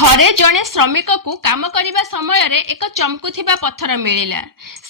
ଥରେ ଜଣେ ଶ୍ରମିକକୁ କାମ କରିବା ସମୟରେ ଏକ ଚମକୁଥିବା ପଥର ମିଳିଲା।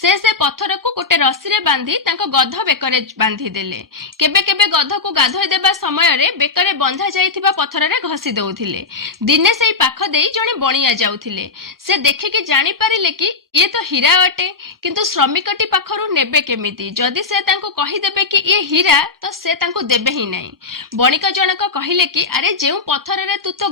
ସେ ପଥରକୁ ଗୋଟେ ରସିରେ ବାନ୍ଧି ତାଙ୍କ ଗଧ ବେକରେ ବାନ୍ଧିଦେଲେ। କେବେ କେବେ ଗଧକୁ ଗାଧୋଇ ଦେବା ସମୟରେ ବେକରେ ବନ୍ଧା ଯାଇଥିବା ପଥରରେ ଘଷି ଦେଉଥିଲେ। ଦିନେ ସେଇ ପାଖ ଦେଇ ଜଣେ ବଣିଆ ଯାଉଥିଲେ। ସେ ଦେଖିକି ଜାଣିପାରିଲେ କି ଇଏ ତ ହୀରା ଅଟେ, କିନ୍ତୁ ଶ୍ରମିକଟି ପାଖରୁ ନେବେ କେମିତି? ଯଦି ସେ ତାଙ୍କୁ କହିଦେବେ କି ଇଏ ହୀରା, ତ ସେ ତାଙ୍କୁ ଦେବେ ହିଁ ନାହିଁ। ବଣିକ ଜଣକ କହିଲେ କି ଆରେ ଯେଉଁ ପଥରରେ ତୁ ତ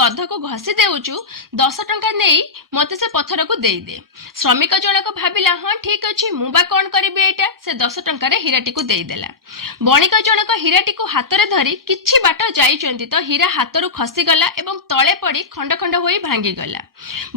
ଗଧକୁ ଘଷି ଦେଉଛୁ, 10 ଟଙ୍କା ନେଇ ମତେ ସେ ପଥରକୁ ଦେଇଦେ। ଶ୍ରମିକ ଜଣକ ଭାବିଲା, ହଁ ଠିକ ଅଛି, ମୁଁ ବା କଣ କରିବି ଏଇଟା। ସେ 10 ଟଙ୍କାରେ ହୀରାଟିକୁ ଦେଇଦେଲା। ବଣିକ ଜଣକ ହୀରାଟିକୁ ହାତରେ ଧରି କିଛି ବାଟ ଯାଇଛନ୍ତି ତ ହୀରା ହାତରୁ ଖସିଗଲା ଏବଂ ତଳେ ପଡ଼ି ଖଣ୍ଡ ଖଣ୍ଡ ହୋଇ ଭାଙ୍ଗିଗଲା।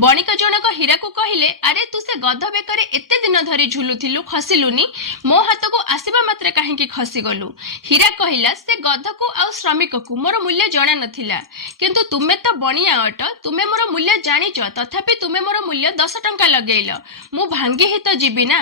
ବଣିକ ଜଣକ ହୀରାକୁ କହିଲେ, ଆରେ ତୁ ସେ ଗଧ ବେକରେ ଏତେ ଦିନ ଧରି ଝୁଲୁଥିଲୁ, ଖସିଲୁନି, ମୋ ହାତକୁ ଆସିବା ମାତ୍ରେ କାହିଁକି ଖସିଗଲୁ? ହୀରା କହିଲା, ସେ ଗଧକୁ ଆଉ ଶ୍ରମିକକୁ ମୋର ମୂଲ୍ୟ ଜଣା ନଥିଲା, କିନ୍ତୁ ତୁମେ ତ ବଣିଆ ଅଟ, ତୁମେ ମୋର ମୂଲ୍ୟ ଜାଣିଛ, ତଥାପି ତୁମେ ମୋର ମୂଲ୍ୟ 10 ଟଙ୍କା ଲଗେଇଲ, ମୁଁ ଭାଙ୍ଗି ହିଁ ତ ଯିବି ନା।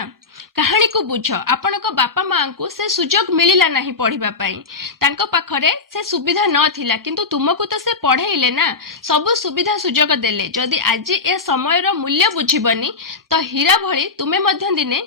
କାହାଣୀକୁ ବୁଝ। ଆପଣଙ୍କ ବାପା ମାଙ୍କୁ ସେ ସୁଯୋଗ ମିଳିଲା ନାହିଁ ପଢିବା ପାଇଁ, ତାଙ୍କ ପାଖରେ ସେ ସୁବିଧା ନଥିଲା, କିନ୍ତୁ ତୁମକୁ ତ ସେ ପଢେଇଲେ ନା, ସବୁ ସୁବିଧା ସୁଯୋଗ ଦେଲେ। ଯଦି ଆଜି ଏ ସମୟର ମୂଲ୍ୟ ବୁଝିବନି ତ ହୀରା ଭଳି ତୁମେ ମଧ୍ୟ ଦିନେ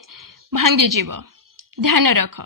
ଭାଙ୍ଗିଯିବ। ଧ୍ୟାନ ରଖ।